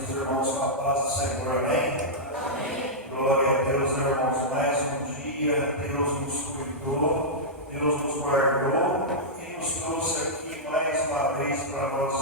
Os irmãos com a paz do Senhor, amém? Amém. Glória a Deus, irmãos, mais um dia, Deus nos cuidou, Deus nos guardou e nos trouxe aqui mais uma vez para nós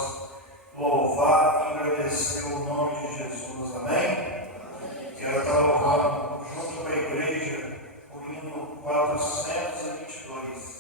louvar e agradecer o nome de Jesus, amém? Quero estar louvando junto com a igreja o hino 422.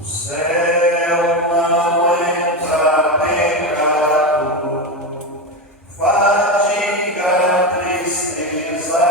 O céu não entra pecado, fadiga, tristeza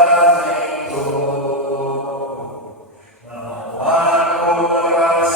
nem dor, não há coração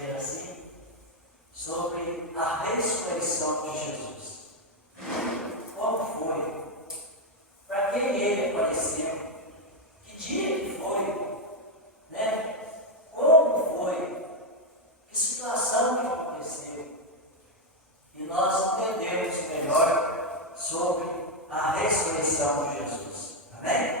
sobre a ressurreição de Jesus. Amém?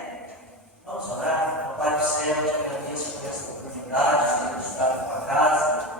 Vamos orar. Pai do céu, eu te agradeço por esta oportunidade de ter estado na tua casa,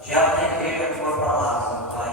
de aprender a tua palavra, meu Pai.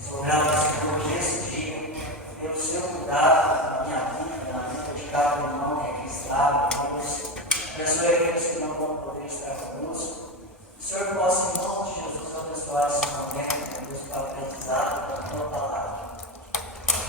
Sobramos, Senhor, por esse dia, pelo seu cuidado na minha vida, na vida de cada irmão que aqui está, Deus. Abençoe aqueles que não vão poder estar conosco. Que o Senhor possa, em nome de Jesus, abençoar esse momento, Deus, para o aprendizado da tua palavra.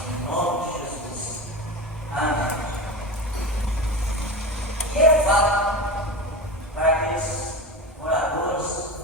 Em nome de Jesus. Amém. E é fato para aqueles moradores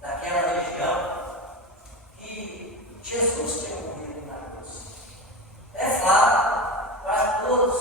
daquela região que Jesus tinha morrido na cruz. É fato para todos,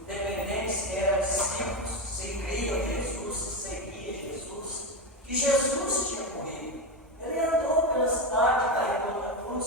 independente se eram discípulos, se criam em Jesus, se seguiam Jesus, que Jesus tinha morrido. Ele andou pela cidade, carregou na cruz.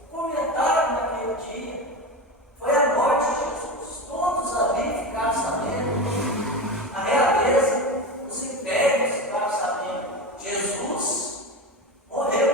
O comentário naquele dia foi a morte de Jesus. Todos ali ficaram sabendo. A realeza, os impérios ficaram sabendo. Jesus morreu.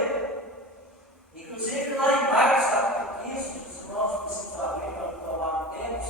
Inclusive lá em Marcos capítulo 15, os irmãos precisam abrir para não tomar tempo,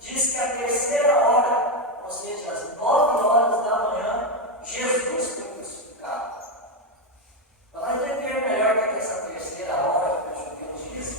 diz que a terceira hora, ou seja, às 9 horas da manhã, Jesus foi crucificado. Para entender melhor o que é essa terceira hora que o João diz,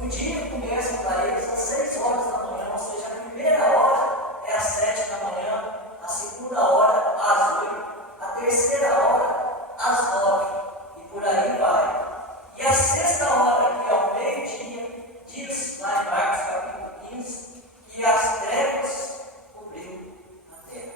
o dia começa para eles às 6 horas da manhã, ou seja, a primeira hora é às 7 da manhã, a segunda hora às 8, a terceira hora às 9, e por aí vai. E a sexta hora, que é o meio-dia, diz lá em Marcos capítulo 15, que as trevas cobriu a terra.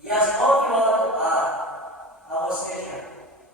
E às 9 horas, ou seja,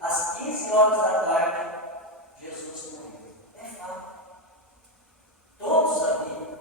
às 15 horas da tarde, Jesus morreu. É fato. Todos ali,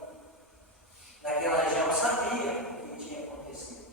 daquela região, sabiam o que tinha acontecido.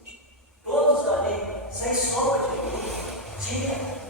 Todos ali, sem sombra de dúvida, tinham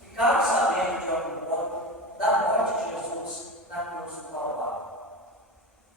ficaram sabendo de algum modo da morte de Jesus na cruz do Calvário.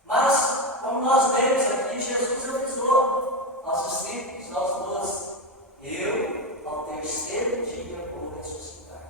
Mas, como nós vemos aqui, Jesus avisou aos discípulos, aos 12, eu, ao terceiro dia, vou ressuscitar.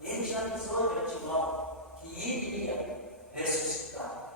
Ele já avisou de antemão que iria ressuscitar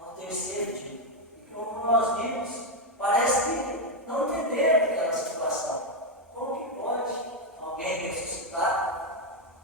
ao terceiro dia. E como nós vimos, parece que não entenderam aquela situação. Como que pode alguém ressuscitar?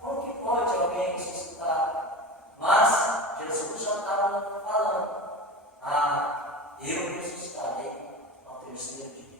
Como que pode alguém ressuscitar? Mas Jesus já estava falando. Eu ressuscitarei ao terceiro dia.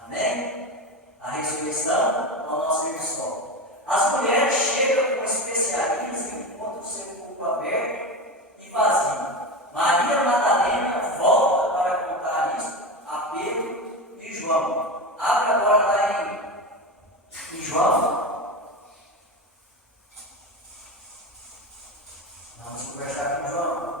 Vamos conversar com João.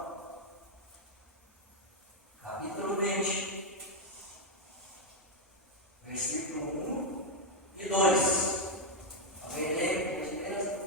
Capítulo 20, versículo 1 e 2. Alguém lê, por gentileza?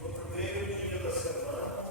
No primeiro dia da semana,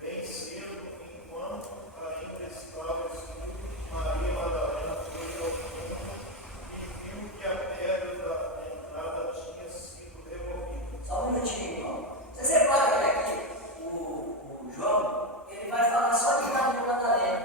bem cedo, enquanto ainda estava escuro, Maria Madalena foi ao túmulo e viu que a pedra da entrada tinha sido removida. Só um minutinho, irmão. Você separa que aqui o João, ele vai falar só de Maria Madalena.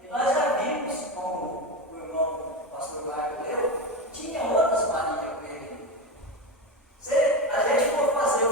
E nós já vimos, como o irmão o pastor Wagner leu, tinha outras Marias com ele. Se a gente for fazer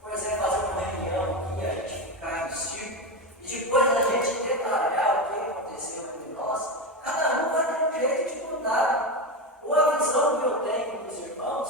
por exemplo, fazer uma reunião aqui, a gente ficar em círculo, e depois a gente detalhar o que aconteceu entre nós, cada um vai ter um jeito de contar. Ou a visão que eu tenho dos irmãos,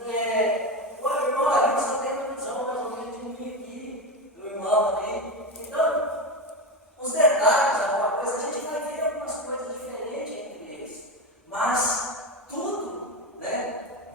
o irmão ali só tem uma visão mais ou menos de mim aqui, do irmão ali. Então, os detalhes, alguma coisa, a gente vai ver algumas coisas diferentes entre eles. Mas tudo,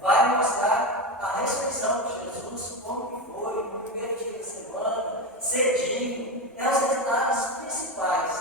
vai mostrar a ressurreição de Jesus, como que foi, no primeiro dia da semana, cedinho, os detalhes principais.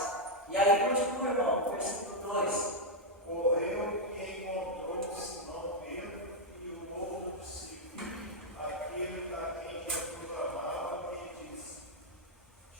E aí continua, irmão, versículo 2. Correu e encontrou Simão Pedro e o outro discípulo, aquele a quem Jesus amava, e disse: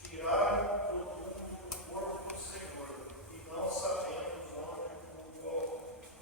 Tiraram do túmulo o corpo do Senhor, e não sabemos onde o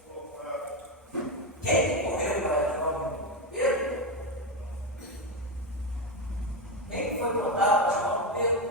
colocaram. Quem correu para João Pedro? Quem foi contar para João Pedro?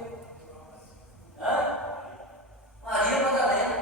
Maria Madalena.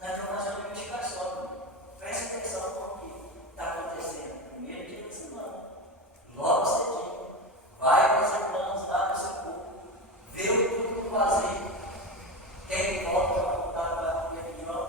Nós vamos fazer uma investigação. Preste atenção no que está acontecendo. Primeiro dia da semana. Logo cedinho. Vai com as irmãs lá no sepulcro. Vê o túmulo vazio. Quem volta para contar para Pedro e João?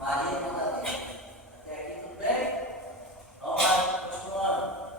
Maria Madalena. Até aqui tudo bem? Vamos lá, continuando.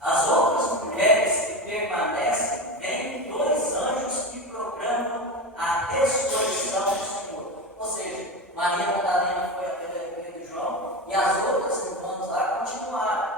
As outras mulheres que permanecem veem 2 anjos que proclamam a ressurreição do Senhor. Ou seja, Maria Madalena foi até Pedro e João e as outras irmãs lá continuaram.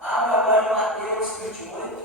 Abra agora em Mateus 28.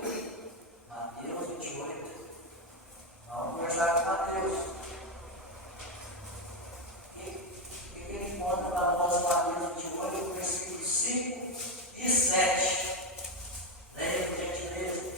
Mateus 28. Vamos conversar com Mateus. O que ele conta para nós, Mateus 28, versículos 5 e 7. Leia, por gentileza.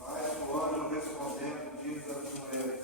Mas o anjo respondendo diz às mulheres: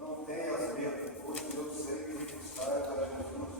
Não tenhas medo, pois eu sei que buscais a Jesus,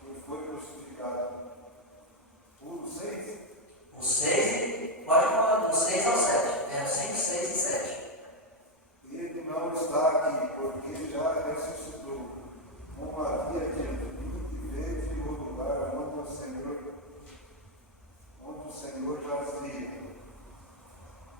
que foi crucificado. O 6. O 6, pode falar do 6 ao 7. 5, 6 e 7. Ele não está aqui, porque já ressuscitou, como havia dito, e veio no lugar onde o Senhor jazia.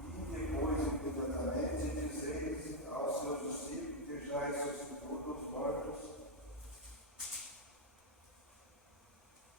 E depois, imediatamente, dizeis aos seus discípulos que já ressuscitou dos mortos.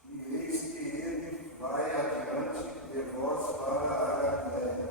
E eis que ele vai adiante de vós para a Galiléia.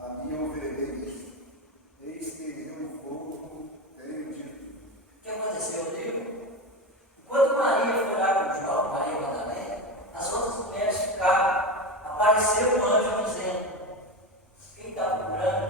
Ali o vereis. Eis que eu vou, tenho dito. O que aconteceu, viu? Enquanto Maria foi lá com João, Maria Madalena, as outras mulheres ficaram. Apareceu um anjo dizendo: quem está procurando?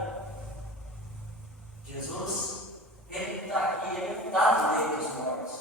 Jesus, ele não está aqui, ele não está no meio dos mortos.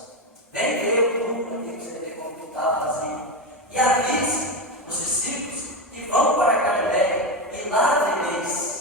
Vem ver o túmulo aqui para você ver como está vazio. E avise os discípulos que vão para a Galiléia e lá vereis.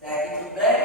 Até aqui tudo bem?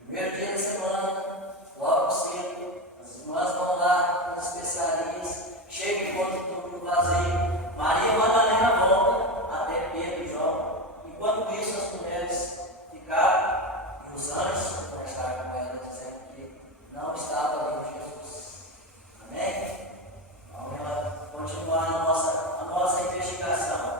Primeiro dia da semana, logo cedo, as irmãs vão lá nas especiarias, chega e encontra o túmulo vazio. Maria Madalena volta até Pedro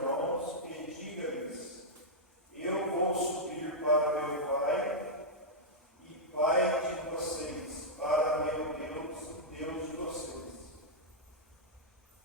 irmãos e diga-lhes: eu vou subir para meu Pai e Pai de vocês, para meu Deus, Deus de vocês.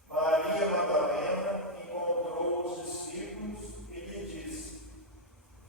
Maria Madalena encontrou os discípulos e lhe disse: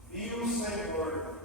vi o Senhor.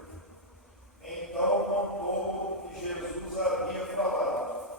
Então contou o que Jesus havia falado.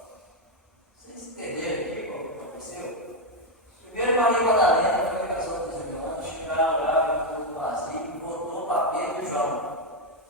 Vocês entenderam aqui o que aconteceu? Primeiro, Maria Madalena foi com as outras irmãs, chegaram lá, ficou vazio, voltou para Pedro e João.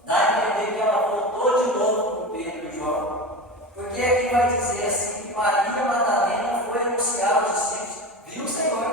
Dá a entender que ela voltou de novo com Pedro e João, porque aqui vai dizer assim que Maria Madalena foi anunciar aos discípulos: viu o Senhor.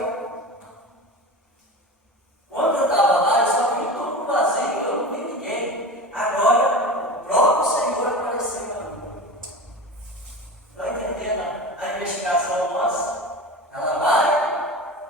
Quando eu estava lá, eu só vi todo mundo vazio, eu não vi ninguém. Agora, o próprio Senhor apareceu para mim. Estão entendendo a investigação nossa? Ela vai,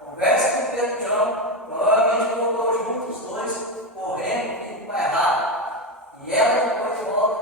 conversa com Pedro e João, provavelmente colocou juntos os dois, correndo, indo mais rápido. E ela depois volta.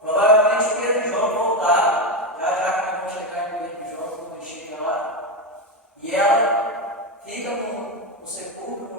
Provavelmente Pedro e João voltaram. Já que nós vamos chegar em Pedro e João, quando ele chega lá. E ela fica no sepulcro, no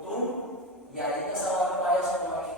túmulo. E aí nessa hora aparece o anjo.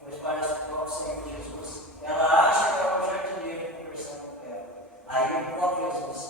Depois parece o próprio Senhor Jesus. Ela acha que é o jardineiro conversando com ela. Aí o próprio Jesus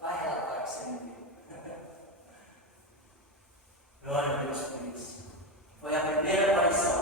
vai relatar que você não viu. Glória a Deus por isso. Foi a primeira aparição.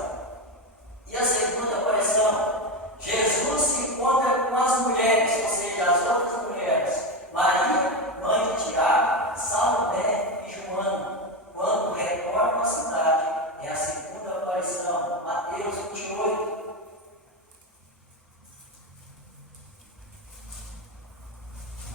E a segunda aparição, Jesus se encontra com as mulheres, ou seja, as outras mulheres, Maria, mãe de Tiago, Salomé e Joana, quando retornam à cidade. É a segunda aparição, Mateus 28.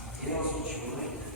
Mateus 28,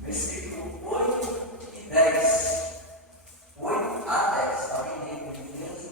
versículo 8 e 10. 8 a 10. Alguém lê por gentileza?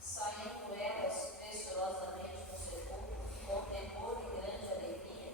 Saindo elas pressurosamente do sepulcro, com temor e grande alegria,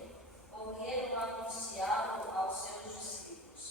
correram anunciá-lo aos seus discípulos.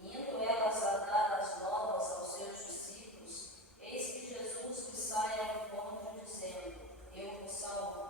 Indo elas a dar as novas aos seus discípulos, eis que Jesus lhes sai ao encontro, dizendo: eu vos salvo.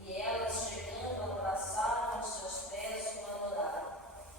E elas, chegando, abraçaram os seus pés e o adoraram.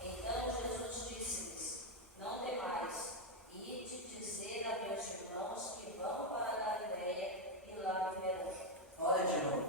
Então Jesus disse-lhes: não temais, ide dizer a meus irmãos que vão para a Galileia e lá me verão. Olha de novo.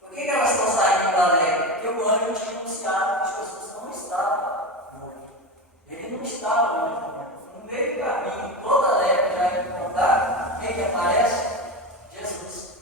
Por que elas estão saindo da alegre? Porque o anjo tinha anunciado que Jesus não estava morto. Ele não estava morto. No meio do caminho, toda alegre já ia contar. Quem que aparece? Jesus.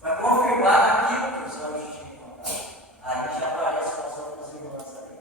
Para confirmar aquilo que os anjos tinham contado. Aí já aparece com as outras irmãs ali.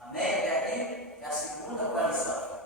Amém? Até aqui é a segunda aparição.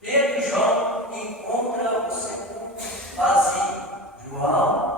Pedro e João encontram o sepulcro vazio. João,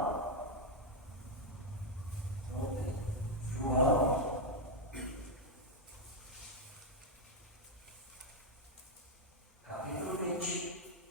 capítulo 20,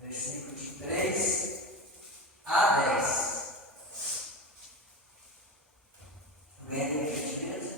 versículos de 3 a 10. Alguém tem gentileza?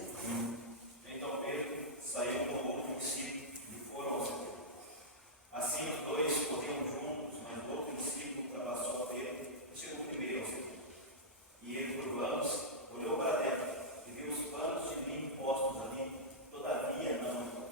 Então Pedro saiu com outro discípulo e foram ao sepulcro. Assim os dois corriam juntos, mas o outro discípulo ultrapassou a Pedro e chegou primeiro ao sepulcro. E ele, curvando-se, olhou para dentro e viu os panos de linho postos ali, todavia não entrou.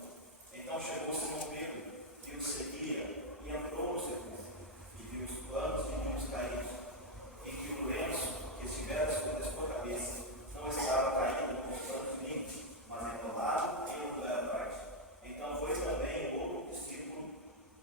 Então chegou Simão Pedro e o seguia e entrou no sepulcro e viu os panos de linhos caídos, e que o lenço que estivera sobre a sua cabeça não estava caído com os panos de linho, mas enrolado em um lugar à parte. Então foi também outro discípulo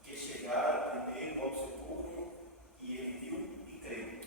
que chegara primeiro ao sepulcro, e ele viu e creu.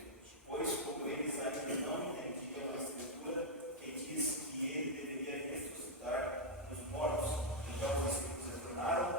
Pois como eles ainda não entendiam a escritura que diz que ele deveria ressuscitar dos mortos, então os discípulos retornaram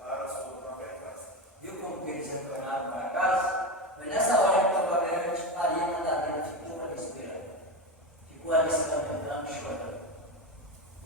para a sua própria casa. Viu como que eles retornaram para casa? Foi nessa hora que provavelmente Maria Madalena ficou ali esperando. Ficou ali se lamentando, chorando.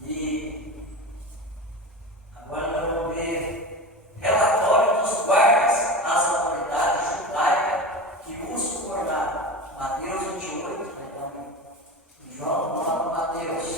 E agora nós vamos ver relatório dos guardas às autoridades judaicas que o subornaram. Mateus 28, então, João fala Mateus.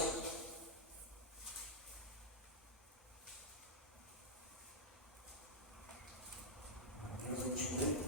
Mateus 28.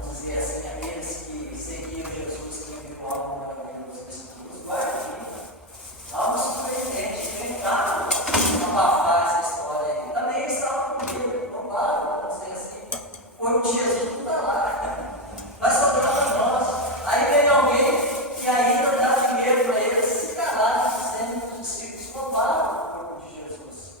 Jesus não está lá. Vai sobrar para nós. Aí vem alguém que ainda dá dinheiro para eles se calarem, dizendo que os discípulos roubaram o corpo de Jesus.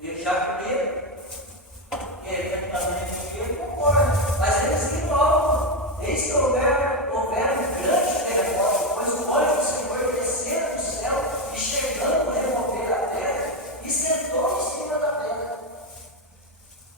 Eles já comeram. Eu concordo, mas eles ignoram. Eis que houver um grande terremoto, pois o anjo do Senhor desceu do céu e chegando a remover a pedra e sentou em cima da pedra.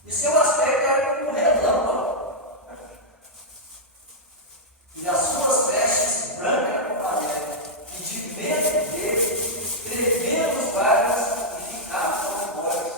E seu aspecto era como um relâmpago, e as suas vestes brancas como a neve, e de medo dele tremeram os guardas e ficaram como mortos.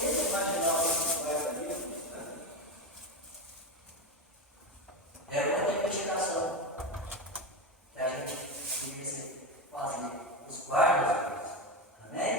Tenta imaginar o que vai ali. É uma investigação que a gente precisa fazer. Os guardas, amém?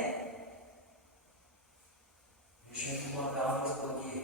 Deixa eu colocar uma questão aqui.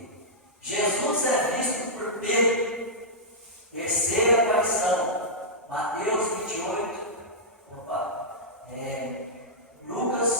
Jesus é visto por Pedro. Terceira aparição. Mateus 28. Lucas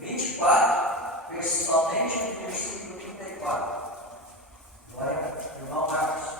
24. Principalmente no versículo 34. Glória, irmão Marcos.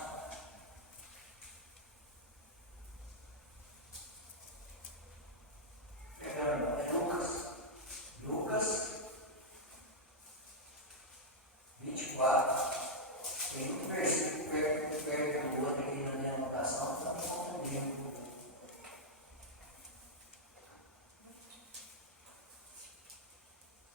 É Lucas 24. Tem um versículo perto do outro aqui na minha anotação, está me confundindo.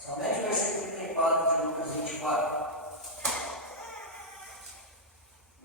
Somente o versículo 34 de Lucas 24.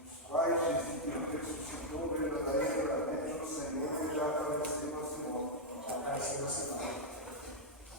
Os quais diziam que ressuscitou verdadeiramente o Senhor e já apareceu a Simão. Já apareceu a Simão.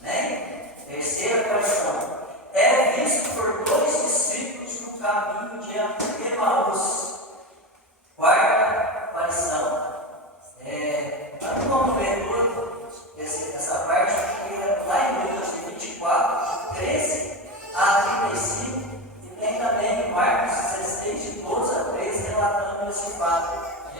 Amém? Terceira aparição.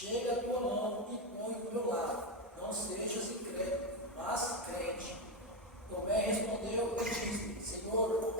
Chega a tua mão e põe do meu lado. Não sejas incrédulo, mas crente. Tomé respondeu e disse: Senhor,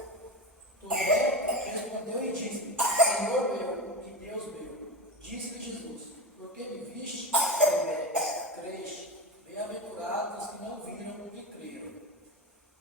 Senhor meu e Deus meu. Disse-lhe Jesus: Porque me viste, Tomé, creste. Bem-aventurados os que não viram e creram.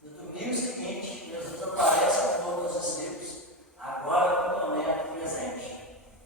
No domingo seguinte, Jesus aparece de novo aos discípulos, agora com Tomé presente.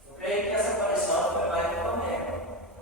Eu creio que essa aparição foi mais de Tomé.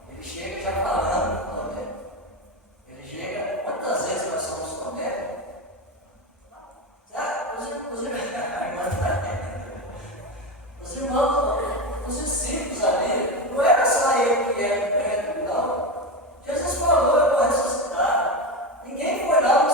Ele chega já falando com Tomé. Ele chega, quantas vezes nós somos Tomé? Os irmãos, os discípulos ali, não era só ele que era incrédulo, não. Jesus falou: eu vou ressuscitar. Ninguém foi lá no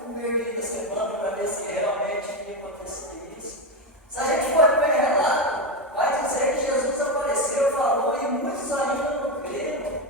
primeiro dia da semana para ver se realmente ia acontecer isso. Se a gente for ver relato, vai dizer que Jesus apareceu, falou e muitos ainda não creram.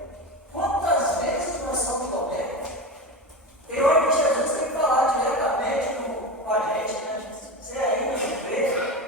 Quantas vezes nós somos Tomé? Tem hora que Jesus tem que falar diretamente com a gente, né? Você ainda não crê?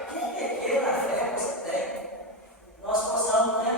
Que pequena fé você tem? Nós possamos, né,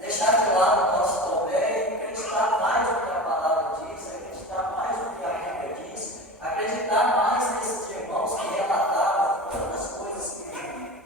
deixar de lado o nosso Tomé e acreditar mais no que a palavra diz, acreditar mais no que a Bíblia diz, acreditar mais nesses irmãos que relatavam todas as coisas que viviam.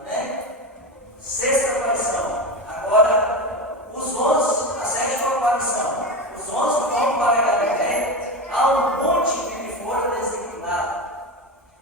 Amém? Sexta aparição. Agora, os 11, a sétima aparição. Os 11 vão para Galiléia, ao monte que lhe fora designado.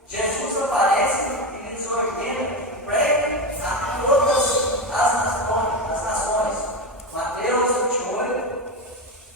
Jesus aparece e lhes ordena: pregue a todas as nações. Mateus 28,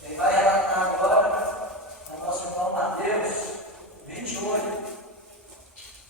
ele vai relatar agora ao nosso irmão Mateus 28,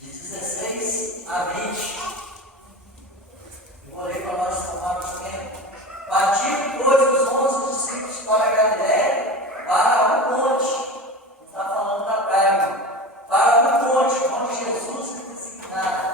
de 16 a 20. Eu vou ler para nós tomarmos tempo. Partiram, pois, os 11 discípulos para a Galiléia, para o monte. Está falando da praia. Para o monte, onde Jesus lhe designara.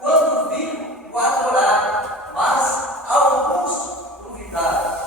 Quando viram, o adoraram, mas alguns duvidaram.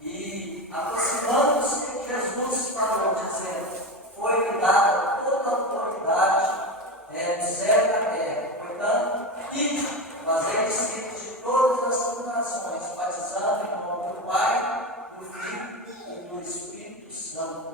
E, aproximando-se, Jesus falou, dizendo: foi-me dada toda a autoridade no céu e na terra. Portanto, ide, fazer discípulos de todas as nações, batizando em nome do Pai, do Filho e do Espírito Santo,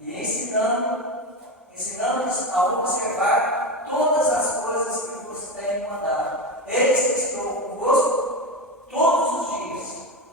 e ensinando-os a observar todas as coisas que vos tenho mandado. Eis que estou convosco todos os dias,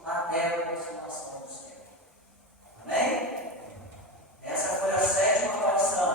até a consumação dos tempos. Amém? Essa foi a sétima aparição.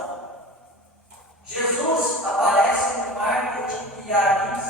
Jesus aparece no mar de Tiberíades,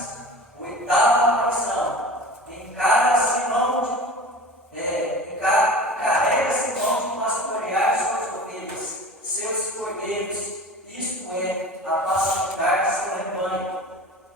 oitava aparição. Carrega Simão de pastorear suas ovelhas, seus cordeiros, isto é, a pacificar seu rebanho.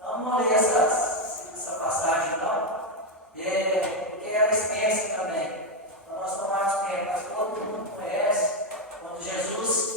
Vamos ler essa passagem, não? Porque ela é extensa também. Para nós tomarmos tempo, mas todo mundo conhece. Quando Jesus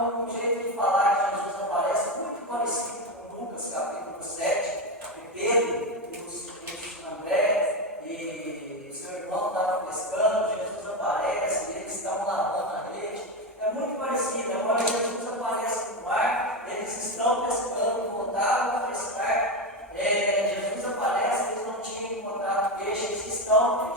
um jeito de falar que Jesus aparece muito parecido com Lucas, capítulo 7, que Pedro e André e seu irmão estavam pescando, Jesus aparece, eles estavam lavando a rede. É muito parecido. Agora Jesus aparece no mar, eles estão pescando, voltaram a pescar. Jesus aparece, eles não tinham encontrado peixe, eles estão.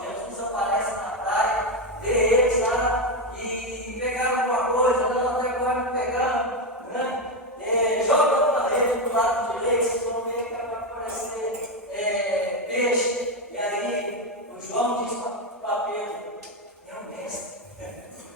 Jesus aparece na praia, vê eles lá e pegaram alguma coisa, não, até agora não pegaram, né? Joga para rede do lado direito, vocês vão ver que vai aparecer peixe. E aí o João diz para Pedro: é um mestre.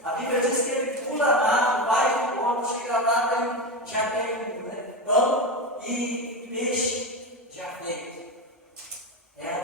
A Bíblia diz que ele pula lá, vai de outro, chega lá, já tem pão e peixe já feito. É a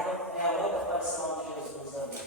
outra aparição de Jesus ali.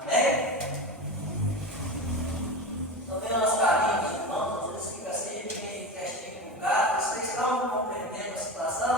Amém? Estão vendo as carinhas, irmãos? Às vezes fica assim, tem testinho com gato. Vocês estão compreendendo a situação?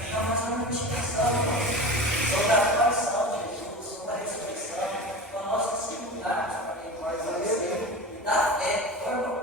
Então, nós vamos prestar atenção sobre a aparição de Jesus, sobre a ressurreição, para nós testemunharmos para quem vai aparecer e dar fé. Foi, irmão?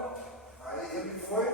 Aí ele foi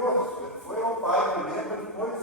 ao Pai primeiro, depois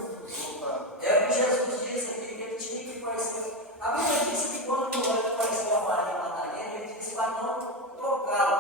voltar. É o que Jesus disse aqui, que ele tinha que aparecer. A Bíblia diz que quando ele apareceu a Maria Madalena, ele disse para não tocá-lo.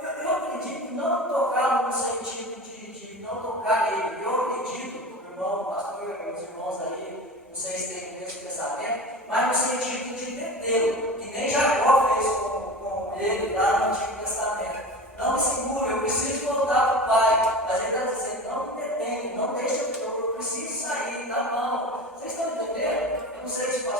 Eu acredito não tocá-lo no sentido de não tocar ele. Eu acredito, o irmão, o pastor, os irmãos aí, não sei se tem o mesmo pensamento, mas no sentido de detê-lo.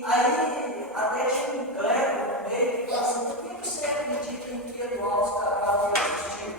E aí, até tinha um clero no meio que falou assim: por que você acredita em Pedro Alves Cabral que existiu?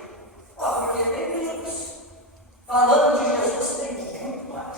Porque tem livros. Falando de Jesus, tem muito mais.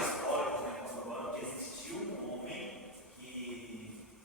Históricos, né, comprovando que existiu um homem que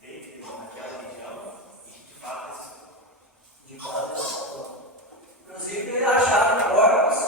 teve naquela região e que de fato existiu. De fato, inclusive, ele achava corpos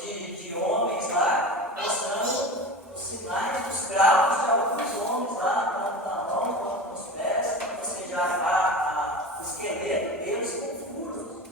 de homens lá, mostrando os sinais dos cravos de alguns homens lá, tanto na mão quanto nos pés, ou seja, o esqueleto deles com furos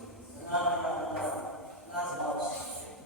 nas mãos,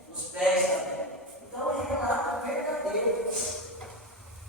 nos pés também. Então, é um relato verdadeiro.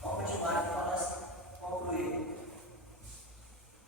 Vamos continuar para nós concluir.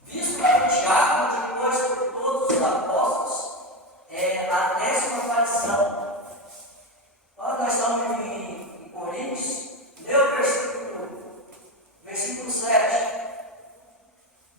Visto que Tiago, depois por todos os apóstolos, é a 10ª aparição. Quando nós estamos em Coríntios, lê o versículo 7.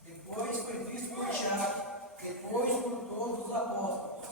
Depois foi visto por Tiago, depois por todos os apóstolos.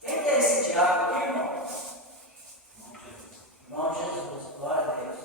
Quem é esse Tiago aqui, irmão? Irmão Jesus, glória a Deus.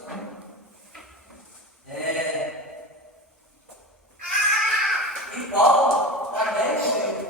E Paulo também veio.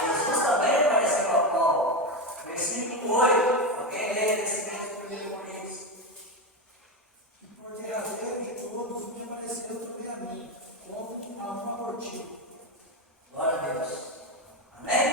Jesus também apareceu a Paulo. Versículo 8. Alguém lê esse mesmo 1 Coríntios? E por derradeiro de todos me apareceu também a mim, como a um abortivo. Glória a Deus. Amém?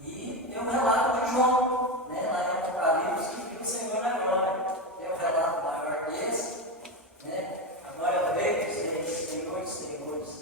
E tem um relato de João, né, lá em Apocalipse, que fica o Senhor na glória. Tem um relato maior que esse, né? Agora é o Rei dos Reis, Senhor dos Senhores.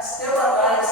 Esse tempo atrás,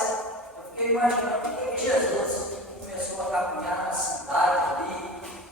eu fiquei imaginando por que Jesus começou a caminhar na cidade ali,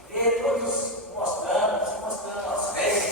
ver todos se mostrando aos reis,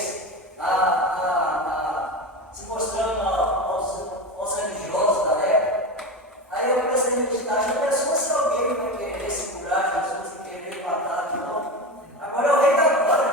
se mostrando aos religiosos da época. Aí eu comecei a meditar, já pensou se alguém vai querer segurar Jesus e querer matar de novo? Agora é o Rei da Glória,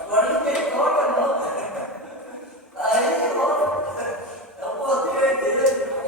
agora ninguém toca não. Aí, ó, é o poder dele,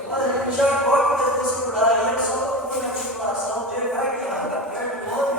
mas ele já pode tentar segurar ele, só com a articulação dele vai guiar, perto do outro.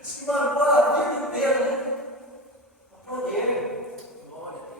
Diz que marcou a vida inteira, né? O poder.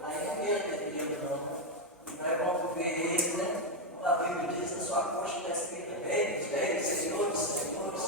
Aí não quer entender, não. Não é bom ver ele, né? A Bíblia diz: a sua coxa está escrita Rei dos Reis, Senhor dos Senhores.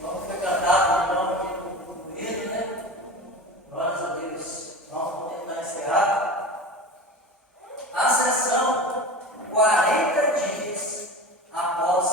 Vamos ficar cantados no nome aqui do hino, né? Glórias a Deus. Vamos tentar encerrar. A sessão 40 dias após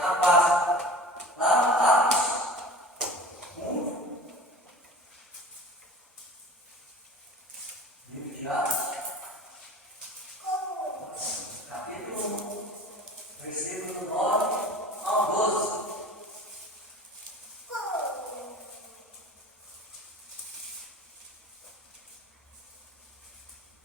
a Páscoa. Lá no Atos 1. Livro de Atos. Capítulo 1, versículo 9 ao 12.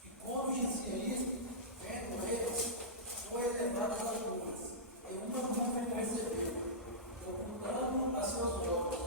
E quando dizia isto, vendo eles, foi elevado às alturas, e uma nuvem o recebeu, ocultando a seus olhos.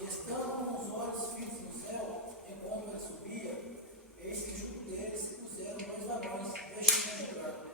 E estando com os olhos fitos no céu, enquanto ele subia, eis que junto deles se puseram 2 varões vestidos de branco,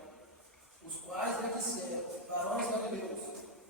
os quais lhe disseram: varões galileus,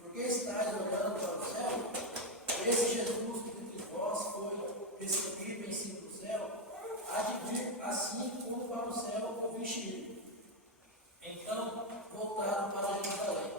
por que estáis olhando para o céu? Esse Jesus que dentre vós foi recebido em cima do céu, há de vir assim como para o céu o vestido. Então voltaram para Jerusalém,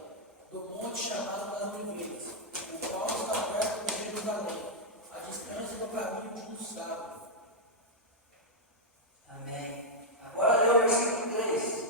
do monte chamado das Oliveiras, o qual está perto de Jerusalém, a distância do caminho de um sábado. Amém. Agora lê o versículo 3.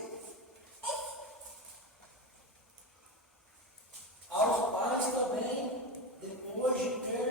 Aos pais também, depois de ter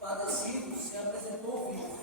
padecido, se apresentou vivo,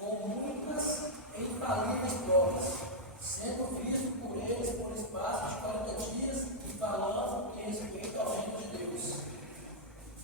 com muitas e infalíveis provas, sendo visto por eles por espaço de 40 dias e falando em respeito ao reino de Deus.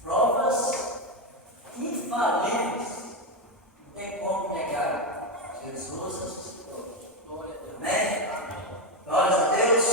Provas infalíveis. Não tem como negar. Jesus ressuscitou. Glória a Deus. Amém? Glórias a Deus.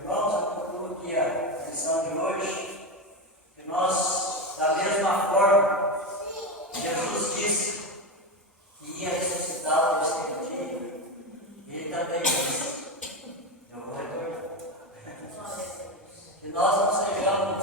Irmãos, eu concluo aqui a lição de hoje. Que nós, da mesma forma, Jesus disse que ia ressuscitar o terceiro dia, ele também disse: eu vou retornar. Que nós não sejamos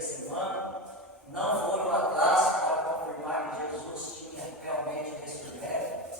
da semana, não foram atrás para confirmar que Jesus tinha realmente ressurreto.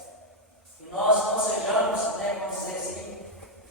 Que nós não sejamos, vamos dizer assim,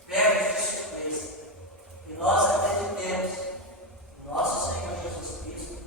pegos de surpresa. Que nós acreditemos no nosso Senhor Jesus Cristo,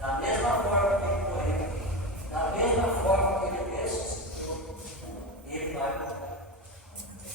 da mesma forma que Ele morreu, da mesma forma que Ele ressuscitou, Ele vai voltar.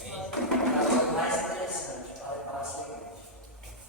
É o mais interessante para a sua igreja.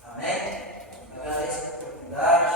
Amém? Agradeço a oportunidade.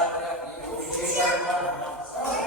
Eu pedi para a irmã,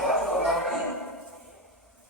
pode falar aqui?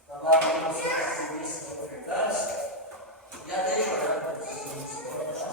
Falar com o nosso serviço de ofertantes. Já deixo orando para os serviços de ofertantes.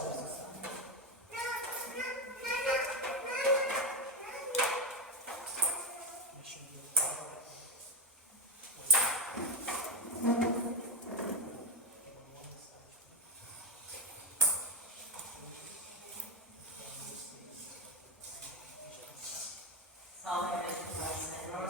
Salve a Deus, Senhor,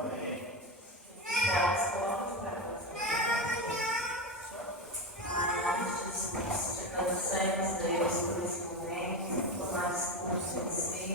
amém. Nós colocamos para nós. Pai, em nome de Jesus, te agradecemos, Deus, por esse momento, por mais esse curso em si,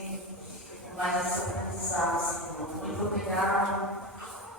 por mais esse aprendizado, Senhor. Muito obrigado,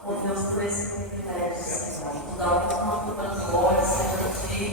oh Deus, por esse privilégio, Senhor. Toda honra, toda glória seja a Ti.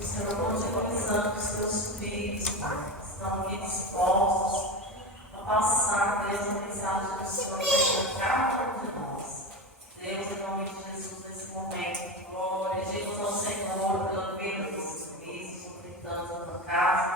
O Senhor continua avisando que os Teus filhos, Pai, estão aqui dispostos a passar, Deus, a mensagem do Senhor para cada um de nós. Deus, em nome de Jesus, nesse momento, glória, pedimos ao Senhor pela vida dos filhos, suplicando na casa,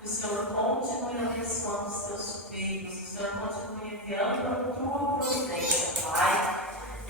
que o Senhor continue abençoando os teus filhos, que o Senhor continue enviando a tua providência, Pai.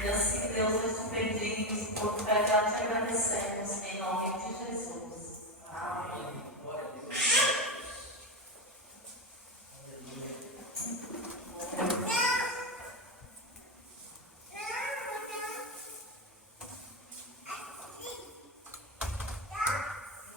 E assim, Deus, nós te pedimos, por fé já te agradecemos, em nome de Jesus. Amém. Glória a Deus.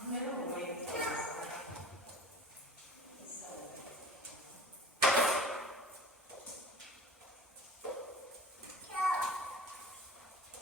Número 8.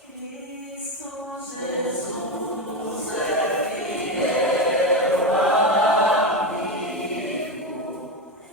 Cristo Jesus é fiel amigo.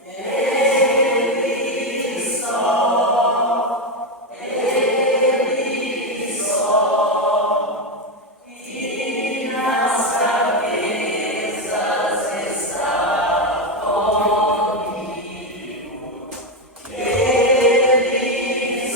Ele só, e nas cabeças está comigo. Ele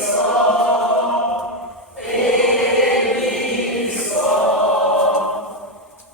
só,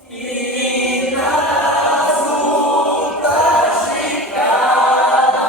e nas lutas de cada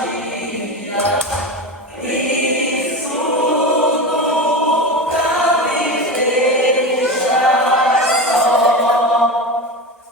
dia, Cristo nunca me deixa só,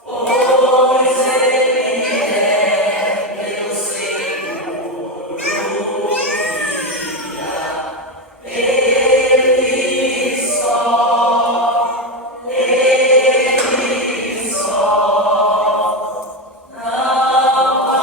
pois Ele é meu seguro guia. Ele só, não há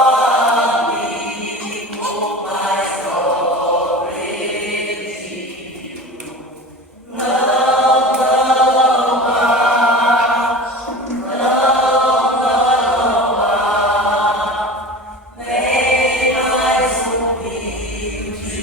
amigo mais progredido. Nem mais humilde,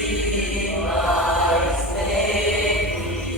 mais terrível.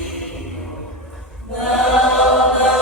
Não há.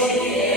Deus.